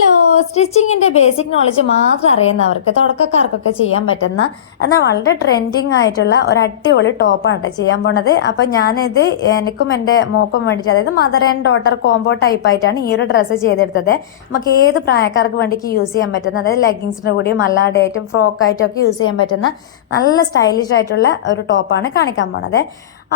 Hello, സ്റ്റിച്ചിങ്ങിൻ്റെ basic knowledge മാത്രം അറിയുന്നവർക്ക് തുടക്കക്കാർക്കൊക്കെ ചെയ്യാൻ പറ്റുന്ന എന്നാൽ വളരെ ട്രെൻഡിങ് ആയിട്ടുള്ള ഒരു അടിപൊളി ടോപ്പാണ് കേട്ടോ ചെയ്യാൻ പോണത്. അപ്പം ഞാനിത് എനിക്കും എൻ്റെ മോക്കും വേണ്ടിയിട്ട്, അതായത് മദർ ആൻഡ് ഡോട്ടർ കോംബോ ടൈപ്പായിട്ടാണ് ഈ ഒരു ഡ്രസ്സ് ചെയ്തെടുത്തത്. നമുക്ക് ഏത് പ്രായക്കാർക്ക് വേണ്ടിയിട്ട് യൂസ് ചെയ്യാൻ പറ്റുന്ന, അതായത് ലെഗിങ്സിൻ്റെ കൂടിയും അല്ലാണ്ടായിട്ടും ഫ്രോക്കായിട്ടും ഒക്കെ യൂസ് ചെയ്യാൻ പറ്റുന്ന നല്ല സ്റ്റൈലിഷ് ആയിട്ടുള്ള ഒരു ടോപ്പാണ് കാണിക്കാൻ പോണത്.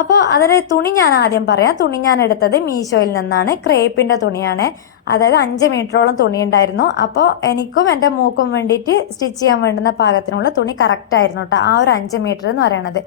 അപ്പോൾ അതിന് തുണി ഞാൻ ആദ്യം പറയാം. തുണി ഞാൻ എടുത്തത് മീഷോയിൽ നിന്നാണ്. ക്രേപ്പിൻ്റെ തുണിയാണ്. അതായത് 5 മീറ്ററോളം തുണി ഉണ്ടായിരുന്നു. അപ്പോൾ എനിക്കും എൻ്റെ മൂക്കും വേണ്ടിയിട്ട് സ്റ്റിച്ച് ചെയ്യാൻ വേണ്ടുന്ന പാകത്തിനുള്ള തുണി കറക്റ്റ് ആയിരുന്നു കേട്ടോ, ആ ഒരു 5 മീറ്റർ എന്ന് പറയണത്.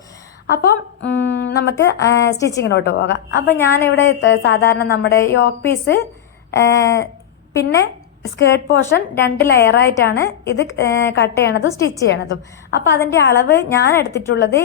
അപ്പം നമുക്ക് സ്റ്റിച്ചിങ്ങിലോട്ട് പോകാം. അപ്പം ഞാനിവിടെ സാധാരണ നമ്മുടെ യോക്ക് പീസ് പിന്നെ സ്കേർട്ട് പോർഷൻ 2 ലെയറായിട്ടാണ് ഇത് കട്ട് ചെയ്യണതും സ്റ്റിച്ച് ചെയ്യണതും. അപ്പോൾ അതിൻ്റെ അളവ് ഞാൻ എടുത്തിട്ടുള്ളത്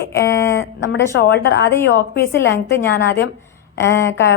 നമ്മുടെ ഷോൾഡർ, ആദ്യം യോക്ക് പീസ് ലെങ്ത്ത് ഞാൻ ആദ്യം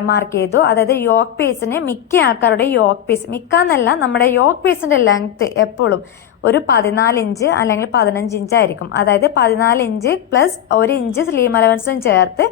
മാർക്ക് ചെയ്തു. അതായത് യോക്ക് പീസിന് മിക്ക ആൾക്കാരുടെ യോക്ക് പീസ്, മിക്കാന്നല്ല നമ്മുടെ യോക്ക് പീസിൻ്റെ ലെങ്ത്ത് എപ്പോഴും ഒരു 14 ഇഞ്ച് അല്ലെങ്കിൽ 15 ഇഞ്ച് ആയിരിക്കും. അതായത് 14 ഇഞ്ച് പ്ലസ് 1 ഇഞ്ച് സ്ലീവ് അലവൻസും ചേർത്ത്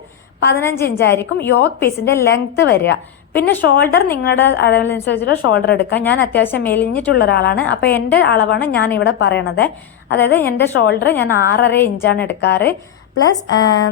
15 ഇഞ്ചായിരിക്കും യോക്ക് പീസിൻ്റെ ലെങ്ത്ത് വരിക. പിന്നെ ഷോൾഡർ നിങ്ങളുടെ അളവിനനുസരിച്ചുള്ള ഷോൾഡർ എടുക്കാം. ഞാൻ അത്യാവശ്യം മെലിഞ്ഞിട്ടുള്ള ഒരാളാണ്. അപ്പോൾ എൻ്റെ അളവാണ് ഞാൻ ഇവിടെ പറയണത്. അതായത് എൻ്റെ ഷോൾഡർ ഞാൻ 6.5 ഇഞ്ചാണ് എടുക്കാറ്. പ്ലസ്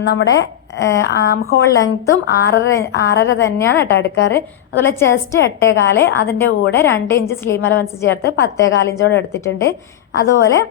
നമ്മുടെ ആം ഹോൾ ലെങ്ത്തും 6.5 തന്നെയാണ് കേട്ടോ എടുക്കാറ്. അതുപോലെ ചെസ്റ്റ് 8.25, അതിൻ്റെ കൂടെ 2 ഇഞ്ച് സ്ലീവ് അലവൻസ് ചേർത്ത് 10.25 ഇഞ്ചോടെ എടുത്തിട്ടുണ്ട്. അതുപോലെ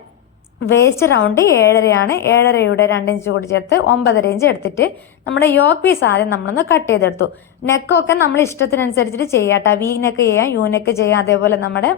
വേസ്റ്റ് റൗണ്ട് 7.5 7.5യുടെ 2 ഇഞ്ച് കൂടി ചേർത്ത് 9.5 ഇഞ്ച് എടുത്തിട്ട് നമ്മുടെ യോക്ക് പീസ് ആദ്യം നമ്മളൊന്ന് കട്ട് ചെയ്തെടുത്തു. നെക്കൊക്കെ നമ്മൾ ഇഷ്ടത്തിനനുസരിച്ചിട്ട് ചെയ്യാട്ടോ. വി നെക്ക് ചെയ്യാം, യു നെക്ക് ചെയ്യാം, അതേപോലെ നമ്മുടെ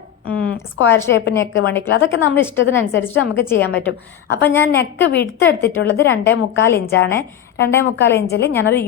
സ്ക്വയർ ഷേപ്പ് നെക്ക് വേണ്ടിക്കുള്ള അതൊക്കെ നമ്മൾ ഇഷ്ടത്തിനനുസരിച്ച് നമുക്ക് ചെയ്യാൻ പറ്റും. അപ്പം ഞാൻ നെക്ക് വിഡ്ത്ത് എടുത്തിട്ടുള്ളത് 2.25 ഇഞ്ചാണ്. 2.25 ഇഞ്ചിൽ ഞാനൊരു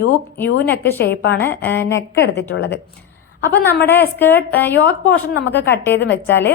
യു നെക്ക് ഷേപ്പാണ് നെക്ക് എടുത്തിട്ടുള്ളത്. അപ്പം നമ്മുടെ യോക്ക് പോർഷൻ നമുക്ക് കട്ട് ചെയ്ത് വെച്ചാൽ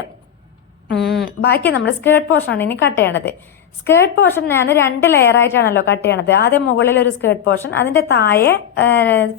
ബാക്കി നമ്മുടെ സ്കേർട്ട് പോർഷനാണ് ഇനി കട്ട് ചെയ്യണത്. സ്കേർട്ട് പോർഷൻ ഞാൻ 2 ലെയറായിട്ടാണല്ലോ കട്ട് ചെയ്യണത്. ആദ്യം മുകളിൽ ഒരു സ്കേർട്ട് പോർഷൻ, അതിൻ്റെ താഴെ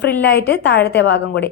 ഫ്രില്ലായിട്ട് താഴത്തെ ഭാഗം കൂടി.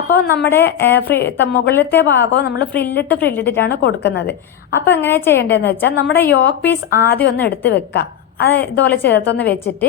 അപ്പോൾ നമ്മുടെ മുകളിലത്തെ ഭാഗവും നമ്മൾ ഫ്രില്ലിട്ടിട്ടാണ് കൊടുക്കുന്നത്. അപ്പോൾ എങ്ങനെ ചെയ്യേണ്ടതെന്ന് വെച്ചാൽ നമ്മുടെ യോക്ക് പീസ് ആദ്യം ഒന്ന് എടുത്ത് വെക്കുക. അത് ഇതുപോലെ ചേർത്തൊന്ന് വെച്ചിട്ട്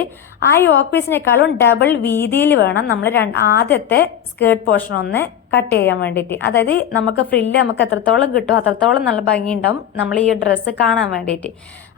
ആ യോക്ക് പീസിനേക്കാളും ഡബിൾ വീതിയിൽ വേണം നമ്മൾ ആദ്യത്തെ സ്കേർട്ട് പോർഷൻ ഒന്ന് കട്ട് ചെയ്യാൻ വേണ്ടിയിട്ട്. അതായത് നമുക്ക് ഫ്രില്ല് നമുക്ക് എത്രത്തോളം കിട്ടും അത്രത്തോളം നല്ല ഭംഗിയുണ്ടാവും നമ്മൾ ഈ ഡ്രസ്സ് കാണാൻ വേണ്ടിയിട്ട്.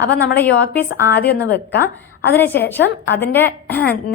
അപ്പം നമ്മുടെ യോക്ക് പീസ് ആദ്യം ഒന്ന് വെക്കാം. അതിനുശേഷം അതിൻ്റെ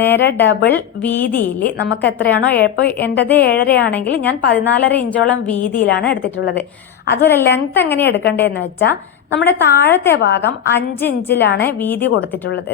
നേരെ ഡബിൾ വീതിയിൽ നമുക്ക് എത്രയാണോ, ഇപ്പോൾ എൻ്റെത് 7.5 ആണെങ്കിൽ ഞാൻ 14.5 ഇഞ്ചോളം വീതിയിലാണ് എടുത്തിട്ടുള്ളത്. അതുപോലെ ലെങ്ത് എങ്ങനെയാണ് എടുക്കേണ്ടതെന്ന് വെച്ചാൽ നമ്മുടെ താഴത്തെ ഭാഗം 5 ഇഞ്ചിലാണ് വീതി കൊടുത്തിട്ടുള്ളത്,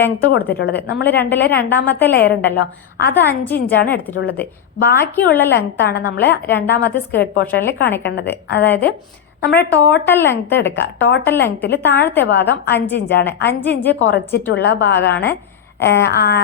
ലെങ്ത് കൊടുത്തിട്ടുള്ളത്. നമ്മൾ രണ്ടാമത്തെ ലെയർ ഉണ്ടല്ലോ, അത് 5 ഇഞ്ചാണ് എടുത്തിട്ടുള്ളത്. ബാക്കിയുള്ള ലെങ്ത്താണ് നമ്മൾ രണ്ടാമത്തെ സ്കേർട്ട് പോർഷനിൽ കാണിക്കേണ്ടത്. അതായത് നമ്മുടെ ടോട്ടൽ ലെങ്ത് എടുക്കുക. ടോട്ടൽ ലെങ്ത്തിൽ താഴത്തെ ഭാഗം 5 ഇഞ്ചാണ്. 5 ഇഞ്ച് കുറച്ചിട്ടുള്ള ഭാഗമാണ്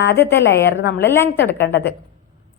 ആദ്യത്തെ ലെയർ നമ്മൾ ലെങ്ത് എടുക്കേണ്ടത്.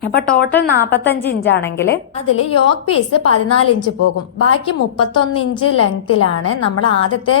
അപ്പോൾ ടോട്ടൽ 45 ഇഞ്ചാണെങ്കിൽ അതിൽ യോക്ക് പീസ് 14 ഇഞ്ച് പോകും. ബാക്കി 31 ഇഞ്ച് ലെങ്ത്തിലാണ് നമ്മൾ ആദ്യത്തെ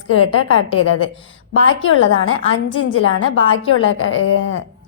സ്കേർട്ട് കട്ട് ചെയ്തത്. ബാക്കിയുള്ളതാണ് 5 ഇഞ്ചിലാണ് ബാക്കിയുള്ള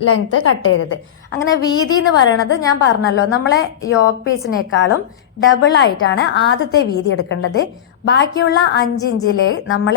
ലെങ്ത്ത് കട്ട് ചെയ്തത്. അങ്ങനെ വീതി എന്ന് പറയുന്നത് ഞാൻ പറഞ്ഞല്ലോ, നമ്മളെ യോക്ക് പീസിനേക്കാളും ഡബിൾ ആയിട്ടാണ് ആദ്യത്തെ വീതി എടുക്കേണ്ടത്. ബാക്കിയുള്ള 5 ഇഞ്ചിലെ നമ്മൾ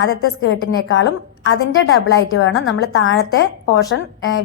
ആദ്യത്തെ സ്കേർട്ടിനേക്കാളും അതിൻ്റെ ഡബിളായിട്ട് വേണം നമ്മൾ താഴത്തെ പോർഷൻ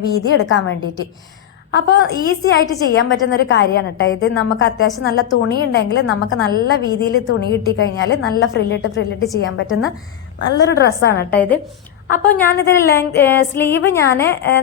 വീതി എടുക്കാൻ വേണ്ടിയിട്ട്. അപ്പോൾ ഈസി ആയിട്ട് ചെയ്യാൻ പറ്റുന്ന ഒരു കാര്യമാണ് കേട്ടോ ഇത്. നമുക്ക് അത്യാവശ്യം നല്ല തുണി ഉണ്ടെങ്കിൽ നമുക്ക് നല്ല വീതിയിൽ തുണി കിട്ടിക്കഴിഞ്ഞാൽ നല്ല ഫ്രില്ലിട്ട് ചെയ്യാൻ പറ്റുന്ന നല്ലൊരു ഡ്രസ്സാണ് കേട്ടോ ഇത്. അപ്പോൾ ഞാനിതിൽ സ്ലീവ്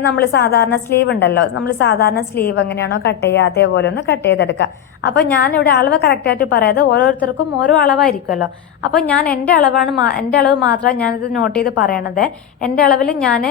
നമ്മൾ സാധാരണ സ്ലീവ് ഉണ്ടല്ലോ, നമ്മൾ സാധാരണ സ്ലീവ് എങ്ങനെയാണോ കട്ട് ചെയ്യുക അതേപോലെ ഒന്ന് കട്ട് ചെയ്തെടുക്കുക. അപ്പോൾ ഞാനിവിടെ അളവ് കറക്റ്റായിട്ട് പറയാതെ ഓരോരുത്തർക്കും ഓരോ അളവായിരിക്കുമല്ലോ. അപ്പോൾ ഞാൻ എൻ്റെ അളവ് മാത്രമാണ് ഞാനിത് നോട്ട് ചെയ്ത് പറയണത്. എൻ്റെ അളവിൽ ഞാൻ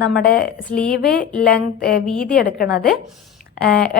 നമ്മുടെ സ്ലീവ് വീതി എടുക്കുന്നത്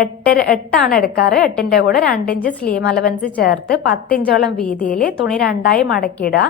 8 എടുക്കാറ്. 8ൻ്റെ കൂടെ 2 ഇഞ്ച് സ്ലീവ് അലവൻസ് ചേർത്ത് 10 ഇഞ്ചോളം വീതിയിൽ തുണി 2ആയി മടക്കിയിടുക.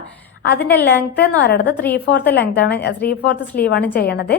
അതിൻ്റെ ലെങ്ത്ത് എന്ന് പറയുന്നത് 3/4 ലെങ്ത്താണ്, 3/4 സ്ലീവാണ് ചെയ്യണത്.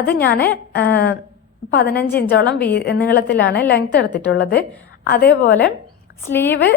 അത് ഞാൻ 15 ഇഞ്ചോളം നീളത്തിലാണ് ലെങ്ത്ത് എടുത്തിട്ടുള്ളത്. അതേപോലെ സ്ലീവ്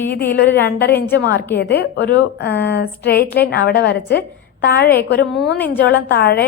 വീതിയിൽ ഒരു 2.5 ഇഞ്ച് മാർക്ക് ചെയ്ത് ഒരു സ്ട്രെയിറ്റ് ലൈൻ അവിടെ വരച്ച് താഴേക്ക് ഒരു 3 ഇഞ്ചോളം താഴെ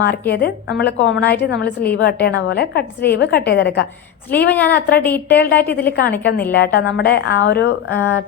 മാർക്ക് ചെയ്ത് നമ്മൾ കോമൺ ആയിട്ട് നമ്മൾ സ്ലീവ് കട്ട് ചെയ്യണ പോലെ സ്ലീവ് കട്ട് ചെയ്തെടുക്കുക. സ്ലീവ് ഞാൻ അത്ര ഡീറ്റെയിൽഡ് ആയിട്ട് ഇതിൽ കാണിക്കുന്നില്ല കേട്ടോ. നമ്മുടെ ആ ഒരു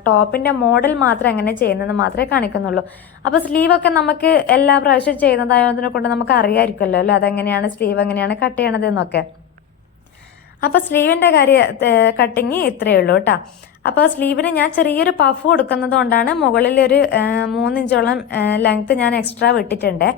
ടോപ്പിൻ്റെ മോഡൽ മാത്രം എങ്ങനെ ചെയ്യുന്നത് മാത്രമേ കാണിക്കുന്നുള്ളൂ. അപ്പോൾ സ്ലീവൊക്കെ നമുക്ക് എല്ലാ പ്രാവശ്യം ചെയ്യുന്നതായതിനെ കൊണ്ട് നമുക്ക് അറിയാമായിരിക്കുമല്ലോ അല്ലേ അതെങ്ങനെയാണ് സ്ലീവ് എങ്ങനെയാണ് കട്ട് ചെയ്യണത് എന്നൊക്കെ. അപ്പോൾ സ്ലീവിൻ്റെ കട്ടിങ് ഇത്രയേ ഉള്ളൂ കേട്ടോ. അപ്പോൾ സ്ലീവിന് ഞാൻ ചെറിയൊരു പഫ് കൊടുക്കുന്നത് കൊണ്ടാണ് മുകളിലൊരു 3 ഇഞ്ചോളം ലെങ്ത്ത് ഞാൻ എക്സ്ട്രാ വിട്ടിട്ടുണ്ട്.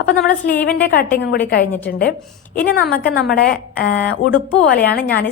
അപ്പോൾ നമ്മുടെ സ്ലീവിൻ്റെ കട്ടിങ്ങും കൂടി കഴിഞ്ഞിട്ടുണ്ട്. ഇനി നമുക്ക് നമ്മുടെ ഉടുപ്പ് പോലെയാണ് ഞാൻ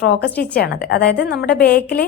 ഫ്രോക്ക് സ്റ്റിച്ച് ചെയ്യണത്. അതായത് നമ്മുടെ ബേക്കിൽ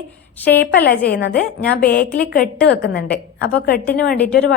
ഷേപ്പല്ല ചെയ്യുന്നത്, ഞാൻ ബേക്കിൽ കെട്ട് വെക്കുന്നുണ്ട്. അപ്പോൾ കെട്ടിന് വേണ്ടിയിട്ട് ഒരു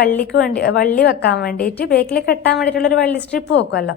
വള്ളി വെക്കാൻ വേണ്ടിയിട്ട് ബേക്കിൽ കെട്ടാൻ വേണ്ടിയിട്ടുള്ളൊരു വള്ളി സ്ട്രിപ്പ് വെക്കുമല്ലോ,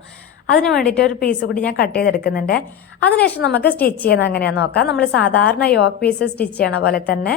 അതിന് വേണ്ടിയിട്ട് ഒരു പീസ് കൂടി ഞാൻ കട്ട് ചെയ്തെടുക്കുന്നുണ്ട്. അതിനുശേഷം നമുക്ക് സ്റ്റിച്ച് ചെയ്യുന്നത് എങ്ങനെയാണെന്ന് നോക്കാം. നമ്മൾ സാധാരണ യോക്ക് പീസ് സ്റ്റിച്ച് ചെയ്യണ പോലെ തന്നെ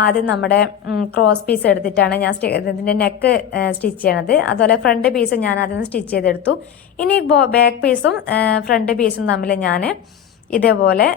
ആദ്യം നമ്മുടെ ക്രോസ് പീസ് എടുത്തിട്ടാണ് ഞാൻ ഇതിൻ്റെ നെക്ക് സ്റ്റിച്ച് ചെയ്യണത്. അതുപോലെ ഫ്രണ്ട് പീസ് ഞാൻ ആദ്യം സ്റ്റിച്ച് ചെയ്തെടുത്തു. ഇനി ബാക്ക് പീസും ഫ്രണ്ട് പീസും തമ്മിൽ ഞാൻ ഇതേപോലെ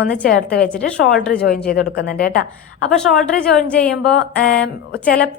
ഒന്ന് ചേർത്ത് വെച്ചിട്ട് ഷോൾഡർ ജോയിൻ ചെയ്ത് കൊടുക്കുന്നുണ്ട് കേട്ടോ. അപ്പോൾ ഷോൾഡർ ജോയിൻ ചെയ്യുമ്പോൾ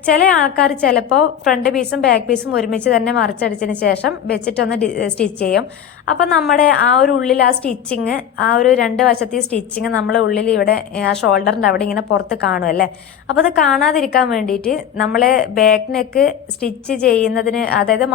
ചില ആൾക്കാർ ചിലപ്പോൾ ഫ്രണ്ട് പീസും ബാക്ക് പീസും ഒരുമിച്ച് തന്നെ മറിച്ചടിച്ചതിന് ശേഷം വെച്ചിട്ടൊന്ന് സ്റ്റിച്ച് ചെയ്യും. അപ്പം നമ്മുടെ ആ ഒരു ഉള്ളിൽ ആ സ്റ്റിച്ചിങ്, ആ ഒരു 2 വശത്തെ സ്റ്റിച്ചിങ് നമ്മളെ ഉള്ളിൽ ഇവിടെ ആ ഷോൾഡറിൻ്റെ അവിടെ ഇങ്ങനെ പുറത്ത് കാണുമല്ലേ. അപ്പോൾ അത് കാണാതിരിക്കാൻ വേണ്ടിയിട്ട് നമ്മൾ ബാക്ക് നെക്ക് സ്റ്റിച്ച് ചെയ്യുന്നതിന്, അതായത്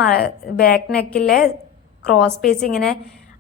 ബാക്ക് നെക്കിലെ ക്രോസ് പീസ് ഇങ്ങനെ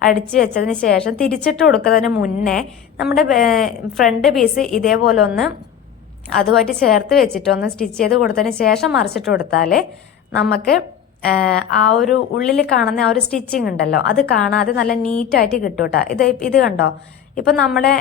അടിച്ച് വെച്ചതിന് ശേഷം തിരിച്ചിട്ട് കൊടുക്കുന്നതിന് മുന്നേ നമ്മുടെ ഫ്രണ്ട് പീസ് ഇതേപോലെ ഒന്ന് അതുമായിട്ട് ചേർത്ത് വെച്ചിട്ട് ഒന്ന് സ്റ്റിച്ച് ചെയ്ത് കൊടുത്തതിന് ശേഷം മറിച്ചിട്ട് കൊടുത്താൽ നമുക്ക് ആ ഒരു ഉള്ളിൽ കാണുന്ന ആ ഒരു സ്റ്റിച്ചിങ് ഉണ്ടല്ലോ, അത് കാണാതെ നല്ല നീറ്റായിട്ട് കിട്ടും കേട്ടോ. ഇത് കണ്ടോ, ഇപ്പം നമ്മുടെ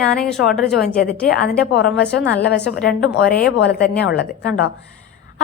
ഞാൻ ഷോൾഡർ ജോയിൻ ചെയ്തിട്ട് അതിൻ്റെ പുറം വശവും നല്ല വശവും രണ്ടും ഒരേപോലെ തന്നെയാണ് ഉള്ളത്, കണ്ടോ.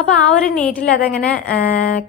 അപ്പോൾ ആ ഒരു നീറ്റിൽ അതങ്ങനെ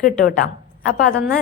കിട്ടും കേട്ടോ. അപ്പോൾ അതൊന്ന്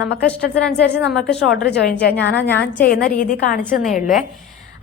നമുക്ക് ഇഷ്ടത്തിനനുസരിച്ച് നമുക്ക് ഷോൾഡർ ജോയിൻ ചെയ്യാം. ഞാൻ ചെയ്യുന്ന രീതി കാണിച്ചു തന്നേ ഉള്ളൂ.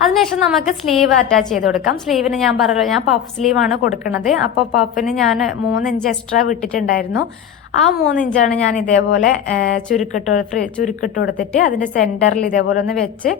അതിനുശേഷം നമുക്ക് സ്ലീവ് അറ്റാച്ച് ചെയ്ത് കൊടുക്കാം. സ്ലീവിന് ഞാൻ പറഞ്ഞല്ലോ, ഞാൻ പഫ് സ്ലീവാണ് കൊടുക്കുന്നത്. അപ്പോൾ പഫിന് ഞാൻ 3 ഇഞ്ച് എക്സ്ട്രാ വിട്ടിട്ടുണ്ടായിരുന്നു. ആ 3 ഇഞ്ചാണ് ഞാൻ ഇതേപോലെ ചുരുക്കിട്ട് കൊടുത്തിട്ട് അതിൻ്റെ സെൻറ്ററിൽ ഇതേപോലെ ഒന്ന് വെച്ച്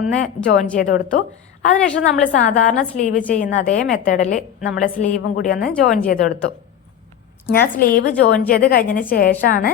ഒന്ന് ജോയിൻ ചെയ്ത് കൊടുത്തു. അതിനുശേഷം നമ്മൾ സാധാരണ സ്ലീവ് ചെയ്യുന്ന അതേ മെത്തേഡിൽ നമ്മൾ സ്ലീവും കൂടി ഒന്ന് ജോയിൻ ചെയ്ത് കൊടുത്തു. ഞാൻ സ്ലീവ് ജോയിൻ ചെയ്ത് കഴിഞ്ഞതിന് ശേഷമാണ്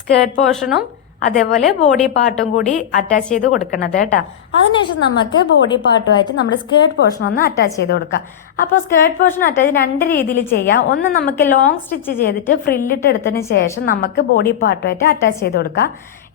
സ്കേർട്ട് പോർഷനും അതേപോലെ ബോഡി പാർട്ടും കൂടി അറ്റാച്ച് ചെയ്ത് കൊടുക്കുന്നത് കേട്ടോ. അതിനുശേഷം നമുക്ക് ബോഡി പാർട്ടുമായിട്ട് നമ്മൾ സ്കേർട്ട് പോർഷൻ ഒന്ന് അറ്റാച്ച് ചെയ്ത് കൊടുക്കാം. അപ്പോൾ സ്കേർട്ട് പോർഷൻ അറ്റാച്ച് 2 രീതിയിൽ ചെയ്യാം. ഒന്ന് നമുക്ക് ലോങ് സ്റ്റിച്ച് ചെയ്തിട്ട് ഫ്രില്ലിട്ട് എടുത്തതിന് ശേഷം നമുക്ക് ബോഡി പാർട്ടുമായിട്ട് അറ്റാച്ച് ചെയ്ത് കൊടുക്കാം.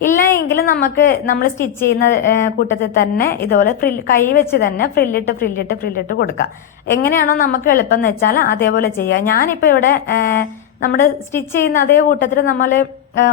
ഇല്ല എങ്കിൽ നമ്മൾ സ്റ്റിച്ച് ചെയ്യുന്ന കൂട്ടത്തിൽ തന്നെ ഇതുപോലെ കൈ വെച്ച് തന്നെ ഫ്രില്ലിട്ട് കൊടുക്കാം. എങ്ങനെയാണോ നമുക്ക് എളുപ്പം എന്ന് വെച്ചാൽ അതേപോലെ ചെയ്യാം. ഞാനിപ്പോൾ ഇവിടെ നമ്മുടെ സ്റ്റിച്ച് ചെയ്യുന്ന അതേ കൂട്ടത്തിൽ നമ്മൾ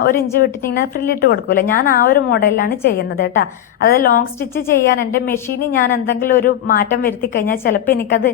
1 ഇഞ്ച് വിട്ടിട്ട് ഇങ്ങനെ ഫ്രില്ലിട്ട് കൊടുക്കൂല, ഞാൻ ആ ഒരു മോഡലിലാണ് ചെയ്യുന്നത് കേട്ടോ. അതായത് ലോങ് സ്റ്റിച്ച് ചെയ്യാൻ എൻ്റെ മെഷീനിൽ ഞാൻ എന്തെങ്കിലും ഒരു മാറ്റം വരുത്തി കഴിഞ്ഞാൽ ചിലപ്പോൾ എനിക്കത്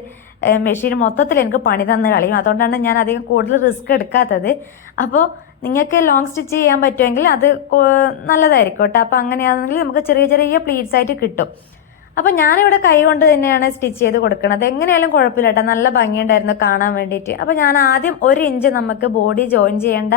മെഷീൻ മൊത്തത്തിൽ എനിക്ക് പണി തന്ന് കളയും. അതുകൊണ്ടാണ് ഞാൻ അധികം കൂടുതൽ റിസ്ക് എടുക്കാത്തത്. അപ്പോൾ നിങ്ങൾക്ക് ലോങ് സ്റ്റിച്ച് ചെയ്യാൻ പറ്റുമെങ്കിൽ അത് നല്ലതായിരിക്കും കേട്ടോ. അപ്പോൾ അങ്ങനെയാണെങ്കിൽ നമുക്ക് ചെറിയ ചെറിയ പ്ലീറ്റ്സ് ആയിട്ട് കിട്ടും. അപ്പോൾ ഞാനിവിടെ കൈ കൊണ്ട് തന്നെയാണ് സ്റ്റിച്ച് ചെയ്ത് കൊടുക്കുന്നത്. എങ്ങനെയാലും കുഴപ്പമില്ല കേട്ടോ, നല്ല ഭംഗിയുണ്ടായിരുന്നു കാണാൻ വേണ്ടിയിട്ട്. അപ്പോൾ ഞാൻ ആദ്യം 1 ഇഞ്ച് നമുക്ക് ബോഡി ജോയിൻ ചെയ്യേണ്ട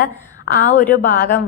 ആ ഒരു ഭാഗം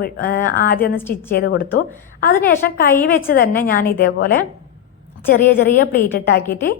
ആദ്യം ഒന്ന് സ്റ്റിച്ച് ചെയ്ത് കൊടുത്തു. അതിനുശേഷം കൈ വെച്ച് തന്നെ ഞാൻ ഇതേപോലെ ചെറിയ ചെറിയ പ്ലീറ്റ് ഇട്ടാക്കിയിട്ട്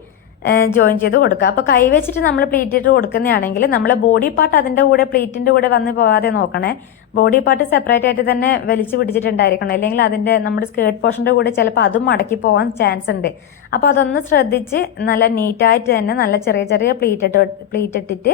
ജോയിൻ ചെയ്ത് കൊടുക്കുക. അപ്പോൾ കൈ വെച്ചിട്ട് നമ്മൾ പ്ലീറ്റ് ഇട്ട് കൊടുക്കുന്നതാണെങ്കിൽ നമ്മളെ ബോഡി പാർട്ട് അതിൻ്റെ കൂടെ പ്ലീറ്റിൻ്റെ കൂടെ വന്ന് പോകാതെ നോക്കണേ. ബോഡി പാർട്ട് സെപ്പറേറ്റ് ആയിട്ട് തന്നെ വലിച്ചു പിടിച്ചിട്ടുണ്ടായിരിക്കണം, അല്ലെങ്കിൽ നമ്മുടെ സ്കേർട്ട് പോർഷൻ്റെ കൂടെ ചിലപ്പോൾ അതും മടക്കി പോകാൻ ചാൻസ് ഉണ്ട്. അപ്പോൾ അതൊന്ന് ശ്രദ്ധിച്ച് നല്ല നീറ്റായിട്ട് തന്നെ നല്ല ചെറിയ ചെറിയ പ്ലീറ്റ് ഇട്ടിട്ട്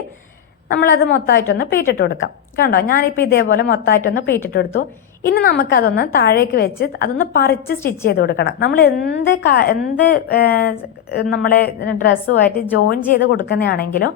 നമ്മളത് മൊത്തമായിട്ടൊന്ന് പ്ലീറ്റ് ഇട്ട് കൊടുക്കാം. കണ്ടോ, ഞാനിപ്പോൾ ഇതേപോലെ മൊത്തമായിട്ടൊന്ന് പ്ലീറ്റ് ഇട്ട് കൊടുത്തു. ഇനി നമുക്കതൊന്ന് താഴേക്ക് വെച്ച് അതൊന്ന് പറിച്ച് സ്റ്റിച്ച് ചെയ്ത് കൊടുക്കണം. നമ്മൾ എന്ത് നമ്മളെ ഡ്രസ്സുമായിട്ട് ജോയിൻ ചെയ്ത് കൊടുക്കുന്നതാണെങ്കിലും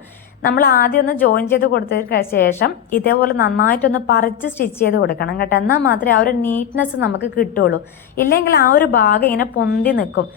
നമ്മൾ ആദ്യം ഒന്ന് ജോയിൻ ചെയ്ത് കൊടുത്തതിന് ശേഷം ഇതേപോലെ നന്നായിട്ടൊന്ന് പറിച്ച് സ്റ്റിച്ച് ചെയ്ത് കൊടുക്കണം കേട്ടോ. എന്നാൽ മാത്രമേ ആ ഒരു നീറ്റ്നെസ് നമുക്ക് കിട്ടുള്ളൂ. ഇല്ലെങ്കിൽ ആ ഒരു ഭാഗം ഇങ്ങനെ പൊന്തി നിൽക്കും.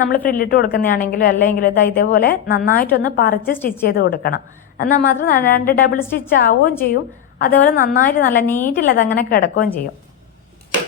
നമ്മൾ ഫ്രില്ലിട്ട് കൊടുക്കുന്നതാണെങ്കിലും അല്ലെങ്കിലും ഇതേപോലെ നന്നായിട്ടൊന്ന് പറിച്ച് സ്റ്റിച്ച് ചെയ്ത് കൊടുക്കണം. എന്നാൽ മാത്രം 2 ഡബിൾ സ്റ്റിച്ച് ആവുകയും ചെയ്യും, അതേപോലെ നന്നായിട്ട് നല്ല നീറ്റിൽ അതങ്ങനെ കിടക്കുകയും ചെയ്യും.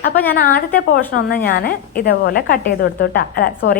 അപ്പോൾ ഞാൻ ആദ്യത്തെ പോർഷൻ ഒന്ന് ഞാൻ ഇതേപോലെ കട്ട് ചെയ്ത് കൊടുത്തു കേട്ടോ,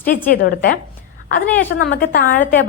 സ്റ്റിച്ച് ചെയ്ത് കൊടുത്തേ. അതിനുശേഷം നമുക്ക് താഴത്തെ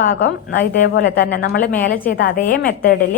ഭാഗം ഇതേപോലെ തന്നെ നമ്മൾ മേലെ ചെയ്ത അതേ മെത്തേഡിൽ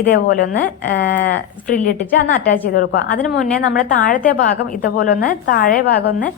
ഇതേപോലെ ഒന്ന് ഫ്രില്ലിട്ടിട്ട് അന്ന് അറ്റാച്ച് ചെയ്ത് കൊടുക്കുക. അതിന് മുന്നേ നമ്മുടെ താഴത്തെ ഭാഗം ഇതേപോലെ ഒന്ന്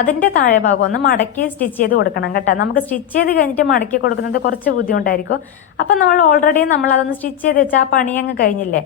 അതിൻ്റെ താഴെ ഭാഗം ഒന്ന് മടക്കി സ്റ്റിച്ച് ചെയ്ത് കൊടുക്കണം കേട്ടോ. നമുക്ക് സ്റ്റിച്ച് ചെയ്ത് കഴിഞ്ഞിട്ട് മടക്കി കൊടുക്കുന്നത് കുറച്ച് ബുദ്ധിമുട്ടായിരിക്കും. അപ്പം നമ്മൾ ഓൾറെഡി അതൊന്ന് സ്റ്റിച്ച് ചെയ്ത് വെച്ചാൽ ആ പണി അങ്ങ് കഴിഞ്ഞില്ലേ.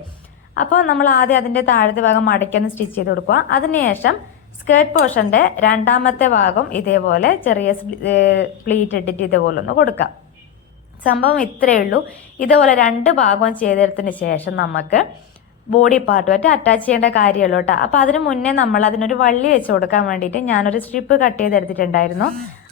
അപ്പോൾ നമ്മൾ ആദ്യം അതിൻ്റെ താഴത്തെ ഭാഗം മടക്കി ഒന്ന് സ്റ്റിച്ച് ചെയ്ത് കൊടുക്കുക. അതിനുശേഷം സ്കേർട്ട് പോർഷൻ്റെ 2ാമത്തെ ഭാഗം ഇതേപോലെ ചെറിയ പ്ലീറ്റ് ഇട്ടിട്ട് ഇതേപോലെ ഒന്ന് കൊടുക്കാം. സംഭവം ഇത്രയേ ഉള്ളൂ. ഇതേപോലെ 2 ഭാഗവും ചെയ്തെടുത്തതിന് ശേഷം നമുക്ക് ബോഡി പാർട്ടുമായിട്ട് അറ്റാച്ച് ചെയ്യേണ്ട കാര്യമുള്ളൂ കേട്ടോ. അപ്പോൾ അതിന് മുന്നേ നമ്മൾ അതിനൊരു വള്ളി വെച്ച് കൊടുക്കാൻ വേണ്ടിയിട്ട് ഞാനൊരു സ്ട്രിപ്പ് കട്ട് ചെയ്തെടുത്തിട്ടുണ്ടായിരുന്നു.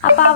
അപ്പോൾ ആ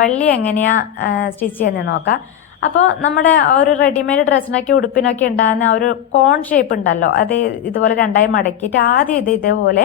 വള്ളി എങ്ങനെയാണ് സ്റ്റിച്ച് ചെയ്യുന്നത് നോക്കാം. അപ്പോൾ നമ്മുടെ ഒരു റെഡിമെയ്ഡ് ഡ്രസ്സിനൊക്കെ ഉടുപ്പിനൊക്കെ ഉണ്ടാകുന്ന ആ ഒരു കോൺ ഷേപ്പ് ഉണ്ടല്ലോ, അത് ഇതുപോലെ രണ്ടായി മടക്കിയിട്ട് ആദ്യം ഇതേപോലെ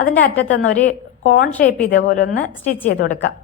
അതിൻ്റെ അറ്റത്തുനിന്ന് ഒരു കോൺ ഷേപ്പ് ഇതേപോലെ ഒന്ന് സ്റ്റിച്ച് ചെയ്ത് കൊടുക്കാം.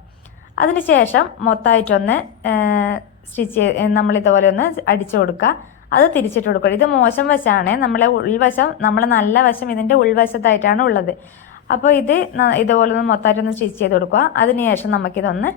അതിന് ശേഷം മൊത്തമായിട്ടൊന്ന് നമ്മളിതുപോലെ ഒന്ന് അടിച്ചു കൊടുക്കുക. അത് തിരിച്ചിട്ട് കൊടുക്കുക. ഇത് മോശം വശമാണ്, നമ്മളെ ഉൾവശം, നമ്മളെ നല്ല വശം ഇതിൻ്റെ ഉൾവശത്തായിട്ടാണ് ഉള്ളത്. അപ്പോൾ ഇതുപോലെ ഒന്ന് മൊത്തമായിട്ടൊന്ന് സ്റ്റിച്ച് ചെയ്ത് കൊടുക്കുക. അതിനുശേഷം നമുക്കിതൊന്ന്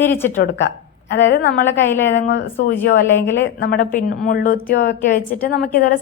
തിരിച്ചിട്ട് കൊടുക്കുക. അതായത് നമ്മളെ കയ്യിൽ ഏതെങ്കിലും സൂചിയോ അല്ലെങ്കിൽ നമ്മുടെ മുള്ളൂത്തിയോ ഒക്കെ വെച്ചിട്ട് നമുക്കിതുപോലെ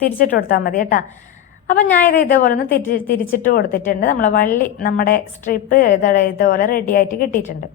തിരിച്ചിട്ട് കൊടുത്താൽ മതി കേട്ടോ. അപ്പം ഞാൻ ഇതേപോലെ ഒന്ന് തിരിച്ചിട്ട് കൊടുത്തിട്ടുണ്ട്. നമ്മുടെ സ്ട്രിപ്പ് ഇതുപോലെ റെഡി ആയിട്ട് കിട്ടിയിട്ടുണ്ട്.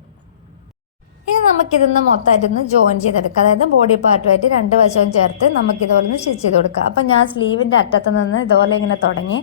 ഇനി നമുക്കിതൊന്ന് മൊത്തമായിട്ടൊന്ന് ജോയിൻ ചെയ്തെടുക്കാം. അതായത് ബോഡി പാർട്ടുമായിട്ട് രണ്ട് വശവും ചേർത്ത് നമുക്കിതുപോലെ ഒന്ന് സ്റ്റിച്ച് ചെയ്ത് കൊടുക്കാം. അപ്പം ഞാൻ സ്ലീവിൻ്റെ അറ്റത്ത് നിന്ന് ഇതുപോലെ ഇങ്ങനെ തുടങ്ങി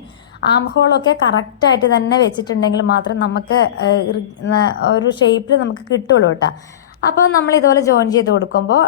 ആം ഹോളൊക്കെ കറക്റ്റായിട്ട് തന്നെ വെച്ചിട്ടുണ്ടെങ്കിൽ മാത്രം നമുക്ക് ഒരു ഷേപ്പിൽ നമുക്ക് കിട്ടുള്ളൂ കേട്ടോ. അപ്പോൾ നമ്മൾ ഇതുപോലെ ജോയിൻ ചെയ്ത് കൊടുക്കുമ്പോൾ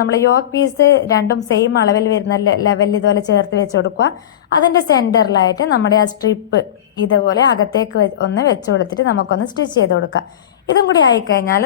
നമ്മൾ യോക്ക് പീസ് രണ്ടും സെയിം അളവിൽ വരുന്ന ലെവലിൽ ഇതുപോലെ ചേർത്ത് വെച്ച് കൊടുക്കുക. അതിൻ്റെ സെൻറ്ററിലായിട്ട് നമ്മുടെ ആ സ്ട്രിപ്പ് ഇതുപോലെ അകത്തേക്ക് ഒന്ന് വെച്ച് കൊടുത്തിട്ട് നമുക്കൊന്ന് സ്റ്റിച്ച് ചെയ്ത് കൊടുക്കാം. ഇതും കൂടി ആയിക്കഴിഞ്ഞാൽ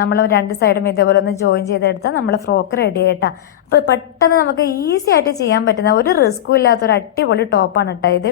നമ്മൾ രണ്ട് സൈഡും ഇതേപോലെ ഒന്ന് ജോയിൻ ചെയ്തെടുത്താൽ നമ്മൾ ഫ്രോക്ക് റെഡി ആയിട്ടാ. അപ്പോൾ പെട്ടെന്ന് നമുക്ക് ഈസി ആയിട്ട് ചെയ്യാൻ പറ്റുന്ന ഒരു റിസ്ക്കും ഇല്ലാത്തൊരു അടിപൊളി ടോപ്പാണ് കേട്ടോ ഇത്.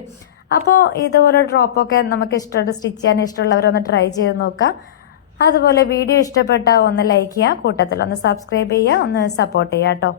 അപ്പോൾ ഇതുപോലെ ടോപ്പൊക്കെ നമുക്ക് ഇഷ്ടമായിട്ട് സ്റ്റിച്ച് ചെയ്യാൻ ഇഷ്ടമുള്ളവരൊന്ന് ട്രൈ ചെയ്ത് നോക്കുക. അതുപോലെ വീഡിയോ ഇഷ്ടപ്പെട്ടാൽ ഒന്ന് ലൈക്ക് ചെയ്യുക, കൂട്ടത്തിൽ ഒന്ന് സബ്സ്ക്രൈബ് ചെയ്യുക, ഒന്ന് സപ്പോർട്ട് ചെയ്യുക കേട്ടോ.